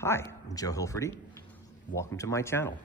Hi, I'm Joe Hilferty. Welcome to my channel.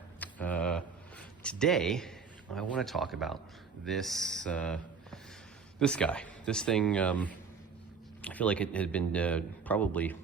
Today, I want to talk about this guy. This thing, I feel like it had been probably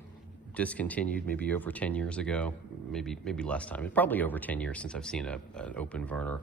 discontinued maybe over 10 years ago, maybe less time. It's probably over 10 years since I've seen an open burner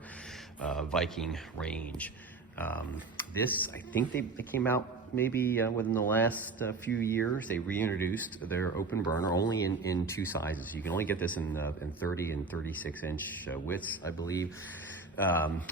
Viking range. This, I think they came out maybe within the last few years. They reintroduced their open burner only in two sizes. You can only get this in 30 and 36 inch widths, I believe.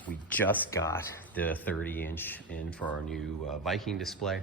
We just got the 30 inch in for our new Viking display.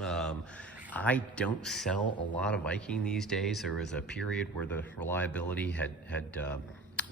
I don't sell a lot of Viking these days. There was a period where the reliability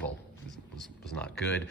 was not good.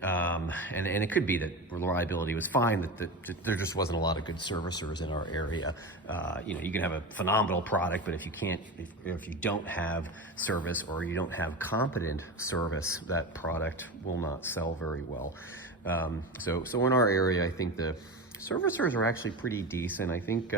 And it could be that reliability was fine, that there just wasn't a lot of good servicers in our area. You can have a phenomenal product, but if you don't have service or you don't have competent service, that product will not sell very well. So in our area, I think the servicers are actually pretty decent. I think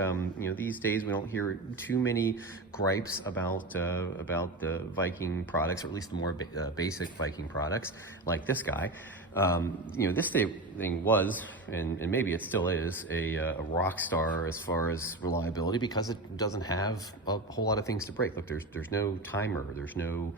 these days we don't hear too many gripes about the Viking products, or at least the more basic Viking products like this guy. This thing was, and maybe it still is, a rock star as far as reliability, because it doesn't have a whole lot of things to break. Look, there's no timer, there's no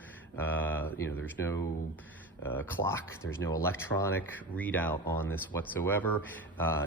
clock, there's no electronic readout on this whatsoever.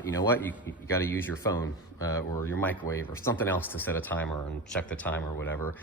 You know what, you got to use your phone or your microwave or something else to set a timer and check the time or whatever.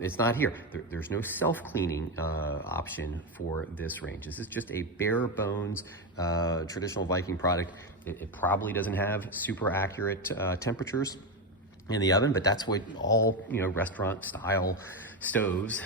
It's not here. There's no self-cleaning option for this range. This is just a bare bones traditional Viking product. It probably doesn't have super accurate temperatures in the oven, but that's what all restaurant style stoves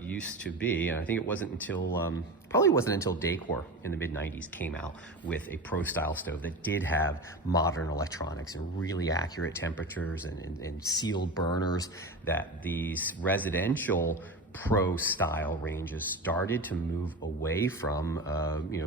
used to be. And I think it wasn't until probably wasn't until Decor in the mid-90s came out with a pro style stove that did have modern electronics and really accurate temperatures and sealed burners, that these residential pro style ranges started to move away from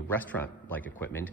restaurant like equipment.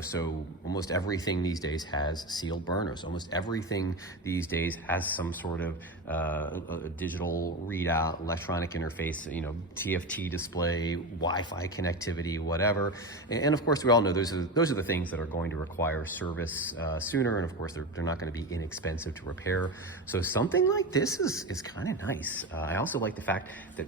So almost everything these days has sealed burners. Almost everything these days has some sort of a digital readout, electronic interface, TFT display, Wi-Fi connectivity, whatever. And of course, we all know those are the things that are going to require service sooner, and of course they're not going to be inexpensive to repair. So something like this is kind of nice. I also like the fact that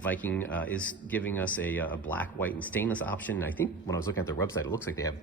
Viking is giving us a black, white, and stainless option. I think when I was looking at their website, it looks like they have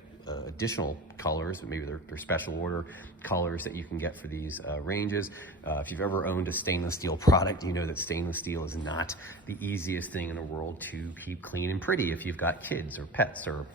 additional colors, maybe they're special order colors that you can get for these ranges. If you've ever owned a stainless steel product, you know that stainless steel is not the easiest thing in the world to keep clean and pretty if you've got kids or pets or,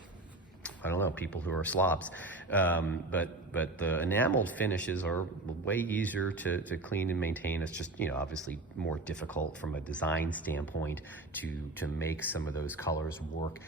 I don't know, people who are slobs. But the enameled finishes are way easier to clean and maintain. It's just, obviously more difficult from a design standpoint to make some of those colors work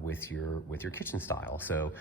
with your kitchen style. So,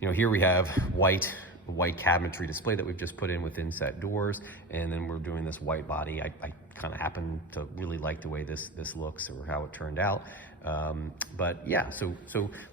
here we have white cabinetry display that we've just put in with inset doors, and then we're doing this white body. I kind of happen to really like the way this looks, or how it turned out. But yeah, so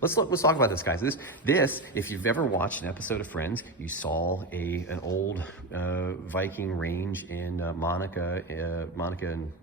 let's talk about this, guys. This, if you've ever watched an episode of Friends, you saw an old Viking range in Monica and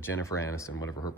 Jennifer Aniston, whatever,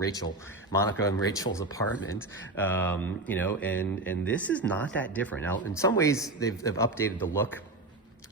Monica and Rachel's apartment, and this is not that different. Now, in some ways, they've updated the look.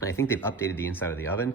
I think they've updated the inside of the oven.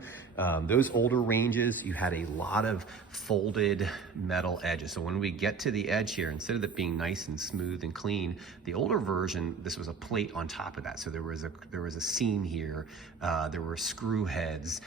Those older ranges, you had a lot of folded metal edges. So when we get to the edge here, instead of it being nice and smooth and clean, the older version, this was a plate on top of that. So there was a seam here. There were screw heads.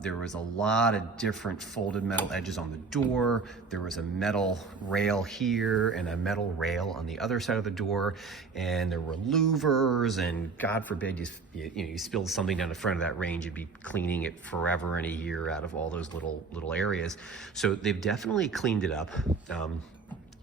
There was a lot of different folded metal edges on the door. There was a metal rail here and a metal rail on the other side of the door. And there were louvers, and God forbid you spilled something down the front of that range, you'd be cleaning it forever and a year out of all those little areas. So they've definitely cleaned it up.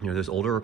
Those older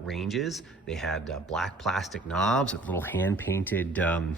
ranges, they had black plastic knobs with little hand-painted, I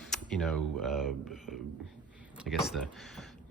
guess the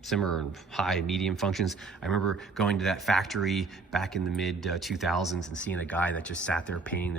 simmer and high, medium functions. I remember going to that factory back in the mid 2000s and seeing a guy that just sat there painting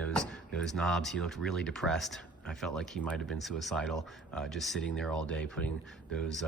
those knobs. He looked really depressed. I felt like he might have been suicidal, just sitting there all day putting those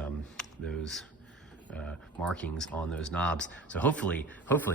markings on those knobs. So hopefully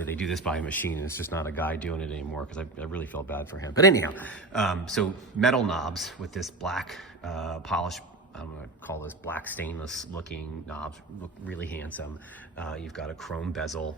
they do this by a machine and it's just not a guy doing it anymore, because I really felt bad for him. But anyhow, so metal knobs with this black polish. I'm gonna call this black stainless looking knobs, look really handsome. You've got a chrome bezel.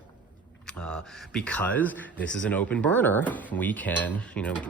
Because this is an open burner, we can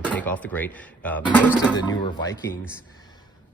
take off the grate. Most of the newer Vikings,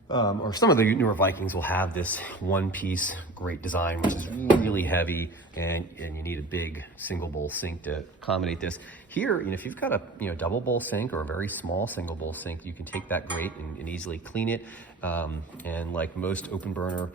or some of the newer Vikings, will have this one-piece grate design, which is really heavy, and you need a big single bowl sink to accommodate this. Here, if you've got a double bowl sink or a very small single bowl sink, you can take that grate and easily clean it. And like most open burner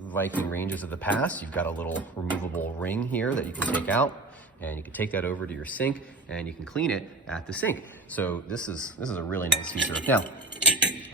Viking ranges of the past, you've got a little removable ring here that you can take out, and you can take that over to your sink and you can clean it at the sink. So this is a really nice feature. Now,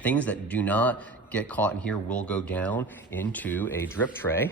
things that do not get caught in here will go down into a drip tray,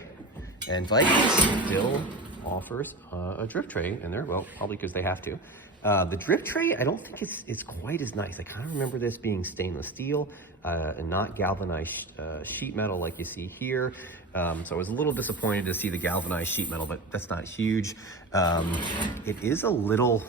and Viking still offers a drip tray in there. Well, probably because they have to. The drip tray, I don't think it's quite as nice. I kind of remember this being stainless steel and not galvanized sheet metal like you see here. So I was a little disappointed to see the galvanized sheet metal, but that's not huge. It is a little,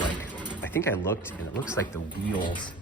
like, I think I looked and it looks like the wheels,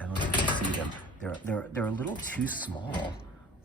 I don't know if you can see them, they're a little too small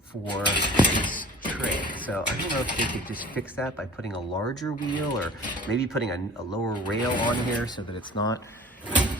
for this tray. So I don't know if they could just fix that by putting a larger wheel, or maybe putting a lower rail on here so that it's not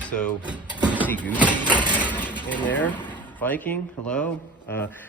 so goofy in there. Viking, hello.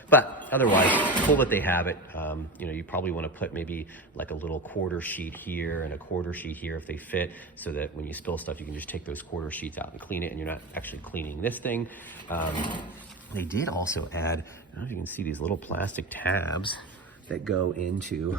But otherwise, cool that they have it. You probably want to put maybe like a little quarter sheet here and a quarter sheet here if they fit, so that when you spill stuff, you can just take those quarter sheets out and clean it, and you're not actually cleaning this thing. They did also add, I don't know if you can see these little plastic tabs that go into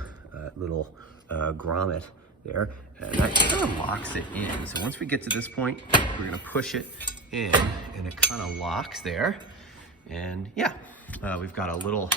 little grommet there, and that kind of locks it in. So once we get to this point, we're gonna push it in, and it kind of locks there. And yeah, we've got a little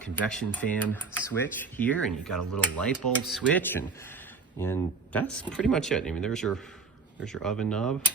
convection fan switch here, and you got a little light bulb switch, and that's pretty much it. I mean, there's your oven knob.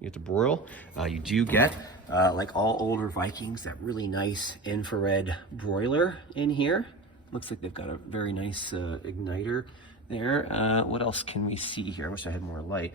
You get to broil. You do get, like all older Vikings, that really nice infrared broiler in here. Looks like they've got a very nice igniter there. What else can we see here? I wish I had more light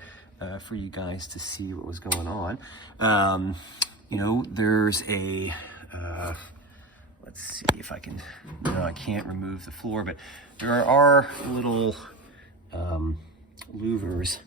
for you guys to see what was going on. There's a, let's see if I can, no, I can't remove the floor, but there are little louvers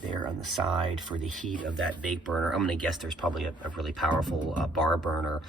there on the side for the heat of that bake burner. I'm gonna guess there's probably a really powerful bar burner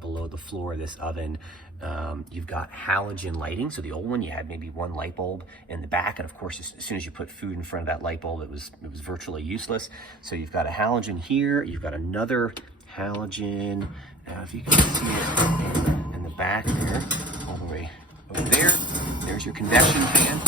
below the floor of this oven. You've got halogen lighting. So the old one, you had maybe one light bulb in the back, and of course, as soon as you put food in front of that light bulb, it was virtually useless. So you've got a halogen here. You've got another halogen. If you can see it in the back there, all the way over there. There's your convection fan.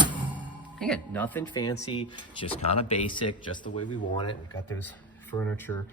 Again, nothing fancy, just kind of basic, just the way we want it. We've got those furniture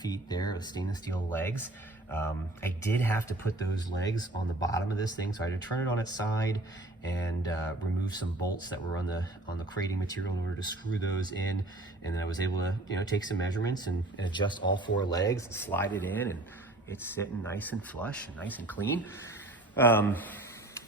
feet there, the stainless steel legs. I did have to put those legs on the bottom of this thing, so I had to turn it on its side and remove some bolts that were on the crating material in order to screw those in. And then I was able to take some measurements and adjust all four legs and slide it in, and it's sitting nice and flush and nice and clean.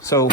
So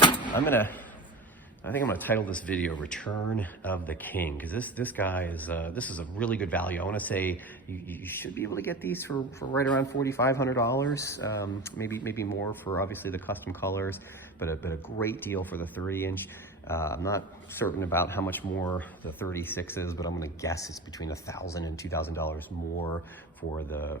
I think I'm gonna title this video "Return of the King," because this guy is this is a really good value. I want to say you should be able to get these for right around $4,500, maybe more for obviously the custom colors, but a great deal for the 30-inch. I'm not certain about how much more the 36 is, but I'm gonna guess it's between $1,000 and $2,000 more for the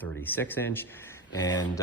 36-inch. And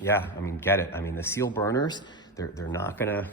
yeah, I mean, get it. I mean, the seal burners, they're not gonna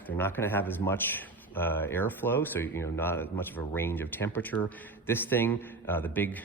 have as much airflow, so not as much of a range of temperature. This thing, the big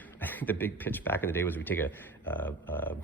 pitch back in the day was we take a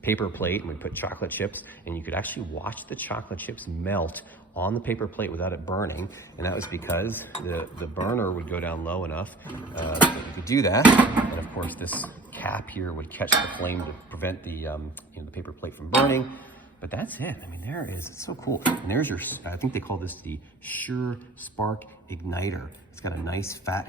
paper plate and we put chocolate chips, and you could actually watch the chocolate chips melt on the paper plate without it burning, and that was because the burner would go down low enough that you could do that. And of course, this cap here would catch the flame to prevent the the paper plate from burning. But that's it. I mean, there it is. It's so cool. And there's your, I think they call this the Sure Spark Igniter. It's got a nice fat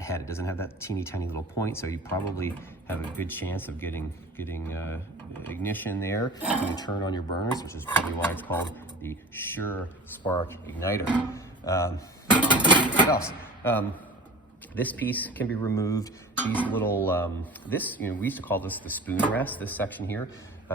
head. It doesn't have that teeny tiny little point, so you probably have a good chance of getting getting ignition there. You can turn on your burners, which is probably why it's called the Sure Spark Igniter. What else? This piece can be removed. These little, we used to call this the spoon rest, this section here.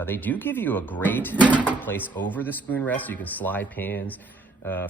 They do give you a grate to place over the spoon rest so you can slide pans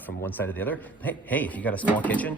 from one side to the other. Hey, if you got a small kitchen,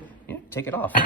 take it off. You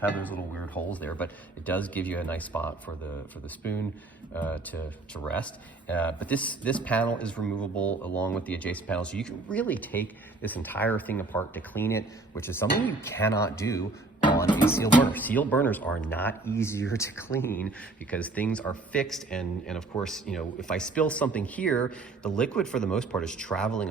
have those little weird holes there, but it does give you a nice spot for the spoon to rest. But this panel is removable along with the adjacent panels. So you can really take this entire thing apart to clean it, which is something you cannot do on a sealed burner. Sealed burners are not easier to clean because things are fixed, and of course, if I spill something here, the liquid for the most part is traveling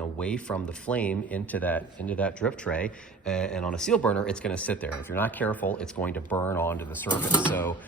away from the flame into that drip tray, and on a sealed burner, it's going to sit there. If you're not careful, it's going to burn onto the surface. So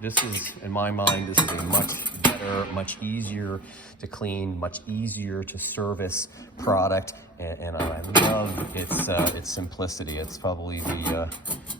this is, in my mind, this is a much better, much easier to clean, much easier to service product, and I love its simplicity. It's probably the,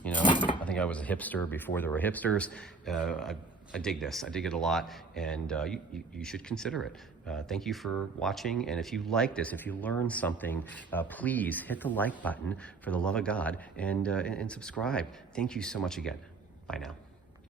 I think I was a hipster before there were hipsters. I dig this. I dig it a lot, and you should consider it. Thank you for watching, and if you like this, if you learned something, please hit the like button for the love of God, and subscribe. Thank you so much again. Bye now.